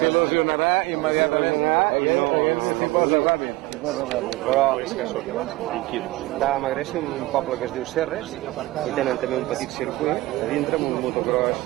S'il·lusionarà immediatament. Ell s'hi posa ràpid. Però estàvem a Grècia, un poble que es diu Serres, i tenen també un petit circuit a dintre amb un motocross.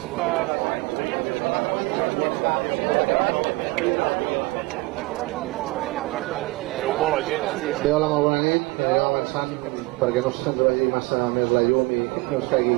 Sí, hola, molt bona nit. Anirem avançant perquè no se'ns vegi massa més la llum i no es caigui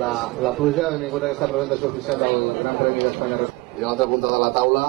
la pluja. Benvingut a aquesta presentació oficial del Gran Premi d'Espanya. I a l'altra punta de la taula,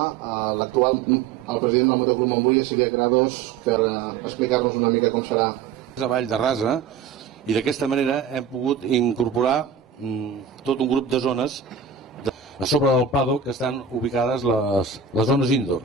el president del Motoclub Montbui, Síria Grados, per explicar-nos una mica com serà. A Vall de Rasa, i d'aquesta manera hem pogut incorporar tot un grup de zones a sobre del paddock que estan ubicades les zones indoor.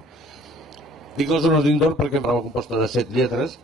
Dic les zones indoor perquè em roba composta de 7 lletres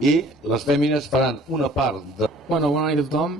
i les fèmines faran una part de... Bueno, bona nit a tothom.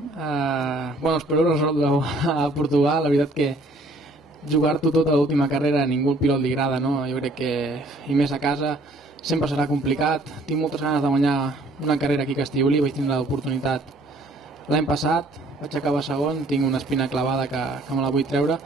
Espero resoldre a Portugal. La veritat que jugar-t'ho tot a l'última carrera a ningú el pilot li agrada, no? Jo crec que, i més a casa, sempre serà complicat. Tinc moltes ganes de guanyar una carrera aquí a Castellolí. Vaig tindre l'oportunitat l'any passat, vaig acabar segon, tinc una espina clavada que me la vull treure.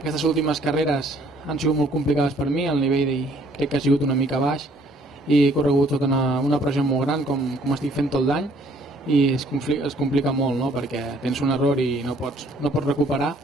Aquestes últimes carreres han sigut molt complicades per mi, el nivell crec que ha sigut una mica baix i he corregut sota una pressió molt gran com estic fent tot l'any i es complica molt, no? Perquè tens un error i no pots recuperar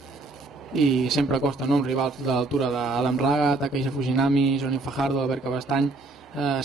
i sempre costa, no? Amb rivals de l'altura d'Adam Raga, Takeixa Fujinami, Johnny Fajardo, Albert Cabestany,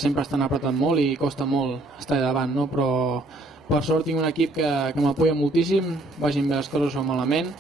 sempre estan apretant molt i costa molt estar davant, no? Però per sort tinc un equip que m'apoya moltíssim, vagin bé les coses o malament,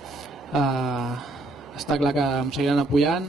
està clar que em seguiran apoyant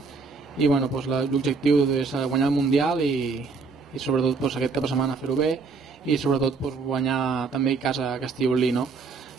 i bueno, l'objectiu és guanyar el Mundial i sobretot aquest cap de setmana fer-ho bé i sobretot guanyar també a casa a Castellolí, no?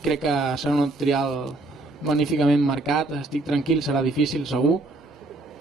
Crec que serà un trial magníficament marcat, estic tranquil, serà difícil segur,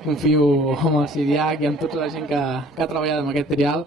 confio en el Sidiac i en tota la gent que ha treballat en aquest trial.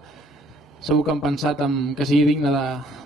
Segur que han pensat que sigui digne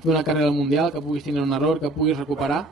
d'una carrera al Mundial, que puguis tindre un error, que puguis recuperar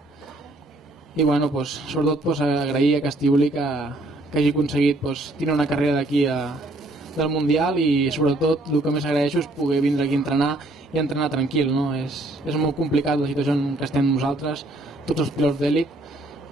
i bueno, sobretot agrair a Castellolí que hagi aconseguit tindre una carrera d'aquí del Mundial i sobretot el que més agraeixo és poder vindre aquí a entrenar i entrenar tranquil, no? És molt complicat la situació en què estem nosaltres, tots els pilots d'èlit,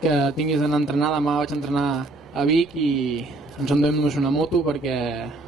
que tinguis d'anar a entrenar. Demà vaig entrenar a Vic i ens en donem només una moto perquè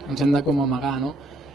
ens hem de com amagar, no?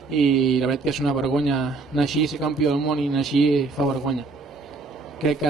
I la veritat que és una vergonya anar així, ser campió del món i anar així fa vergonya. Crec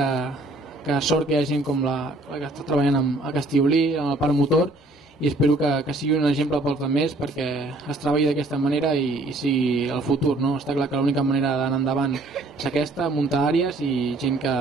que sort que hi ha gent com la que està treballant a Castellolí, en el parc motor, i espero que sigui un exemple pels altres perquè es treballi d'aquesta manera i sigui el futur, no? Està clar que l'única manera d'anar endavant és aquesta, muntar àrees i gent que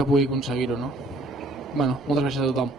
pugui aconseguir-ho, no? Bueno, moltes gràcies a tothom.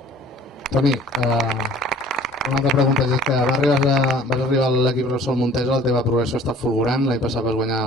Toni, una altra pregunta és que vas arribar a l'equip Repsol Montesa, la teva progressió ha estat fulgurant, l'any passat vas guanyar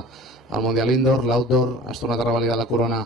el Mundial Indoor, l'Outdoor, has tornat a revalidar la corona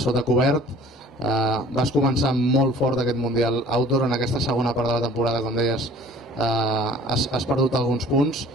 sota cobert. Vas començar molt fort aquest Mundial Outdoor, en aquesta segona part de la temporada, com deies, has perdut alguns punts,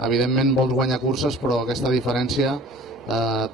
evidentment vols guanyar curses, però aquesta diferència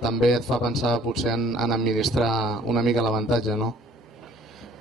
també et fa pensar potser en administrar una mica l'avantatge, no?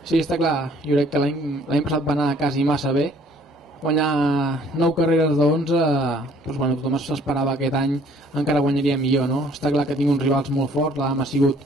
Sí, està clar, jo crec que l'any passat va anar quasi massa bé, guanyar 9 carreres de 11, tothom s'esperava aquest any encara guanyaria millor, no? Està clar que tinc uns rivals molt forts, l'Adam ha sigut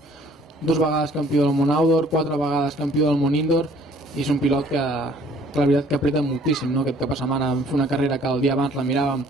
2 vegades campió del món outdoor, 4 vegades campió del món indoor i és un pilot que la veritat que apreta moltíssim, no? Aquest cap de setmana vam fer una carrera que el dia abans la miràvem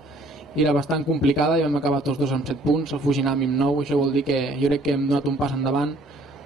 i era bastant complicada i vam acabar tots dos amb 7 punts, el Fujinami amb 9, això vol dir que jo crec que hem donat un pas endavant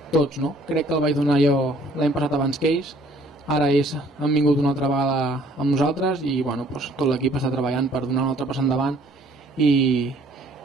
tots, no? Crec que el vaig donar jo l'any passat abans que ells, ara ells han vingut una altra vegada amb nosaltres i bueno, tot l'equip està treballant per donar un altre pas endavant i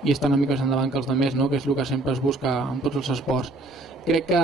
estar una mica més endavant que els altres, no? Que és el que sempre es busca en tots els esports. Crec que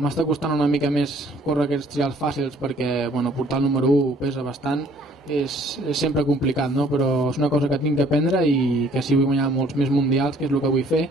m'està costant una mica més córrer aquests trials fàcils perquè portar el número 1 pesa bastant, és sempre complicat, no? Però és una cosa que tinc d'aprendre i que si vull guanyar molts més mundials, que és el que vull fer,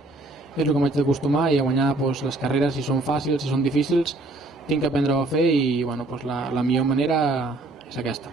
és el que m'haig d'acostumar i a guanyar les carreres, si són fàcils, si són difícils, tinc que aprendre a fer i la millor manera és aquesta.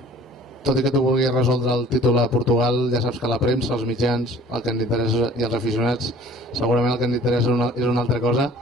Tot i que tu vulguis resoldre el títol a Portugal, ja saps que la premsa, els mitjans, el que ens interessa i els aficionats, segurament el que ens interessa és una altra cosa.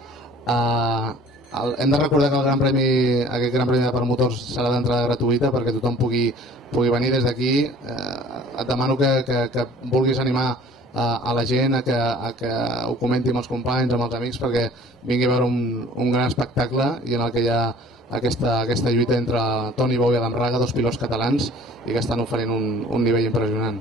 Hem de recordar que aquest Gran Premi de Permotors serà d'entrada gratuïta perquè tothom pugui venir. Des d'aquí et demano que vulguis animar a la gent a que ho comenti amb els companys, amb els amics, perquè vingui a veure un gran espectacle i en el que hi ha aquesta lluita entre Toni Bou i Adam Raga, dos pilots catalans, i que estan oferint un nivell impressionant.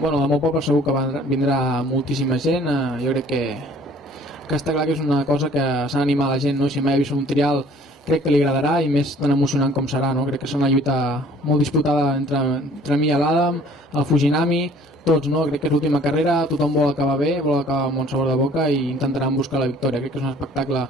Bueno, de molt poble segur que vindrà moltíssima gent. Jo crec que està clar que és una cosa que s'ha d'animar la gent, no? Si mai ha vist un trial crec que li agradarà, i més tan emocionant com serà, no? Crec que serà una lluita molt disputada entre mi i l'Adam, el Fujinami, tots, no? Crec que és l'última carrera, tothom vol acabar bé, vol acabar amb bon sabor de boca i intentaran buscar la victòria. Crec que és un espectacle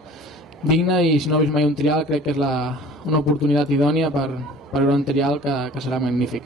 digne, i si no ha vist mai un trial crec que és una oportunitat idònia per veure un trial que serà magnífic.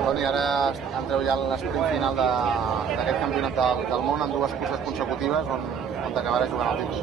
Toni, ara entreu ja a l'esprint final d'aquest campionat del món en dues curses consecutives on t'acabaràs jugant el títol.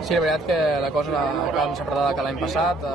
Sí, la veritat que la cosa acaba més apretada que l'any passat,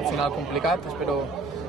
un final complicat, espero.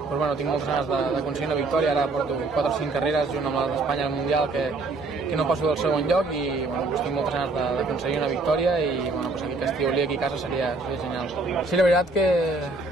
Però bueno, tinc moltes ganes de aconseguir una victòria. Ara porto 4 o 5 carreres junt amb l'Espanya al Mundial que no passo del segon lloc, i bueno, pues tinc moltes ganes d'aconseguir una victòria, i bueno, pues aquí a Castellolí, aquí a casa, seria genial. Sí, la veritat que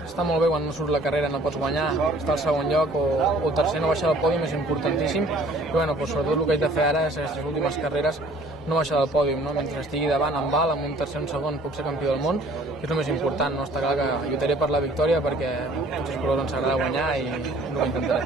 està molt bé quan no surt la carrera, no pots guanyar, estar al segon lloc o tercer, no baixar del pòdium és importantíssim, i bueno, pues sobretot el que haig de fer ara és aquestes últimes carreres no baixar del pòdium, no? Mentre estigui davant en val, amb un tercer o un segon puc ser campió del món, que és el més important, no? Està clar que lluitaré per la victòria perquè tots els colors ens agrada guanyar i no ho intentaré.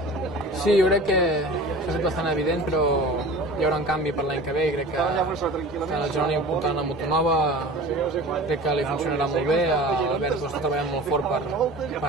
Sí, jo crec que és bastant evident, però hi haurà un canvi per l'any que ve, i crec que el Jeroni portarà una moto nova, crec que li funcionarà molt bé, l'Albert està treballant molt fort per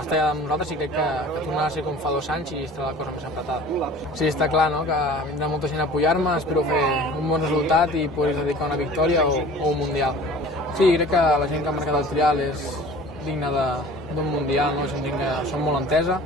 estar amb nosaltres, i crec que tornarà a ser com fa 2 anys i estarà la cosa més apretada. Sí, està clar, no?, que vindrà molta gent a apoyar-me, espero fer un bon resultat i poder dedicar una victòria o un Mundial. Sí, crec que la gent que ha marcat el trial és digna d'un Mundial, no? És gent que són molt entesa,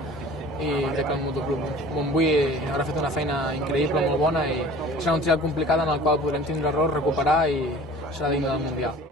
i crec que el Motoclub Montbui haurà fet una feina increïble, molt bona, i serà un trial complicat en el qual podrem tindre errors, recuperar, i serà digne del Mundial.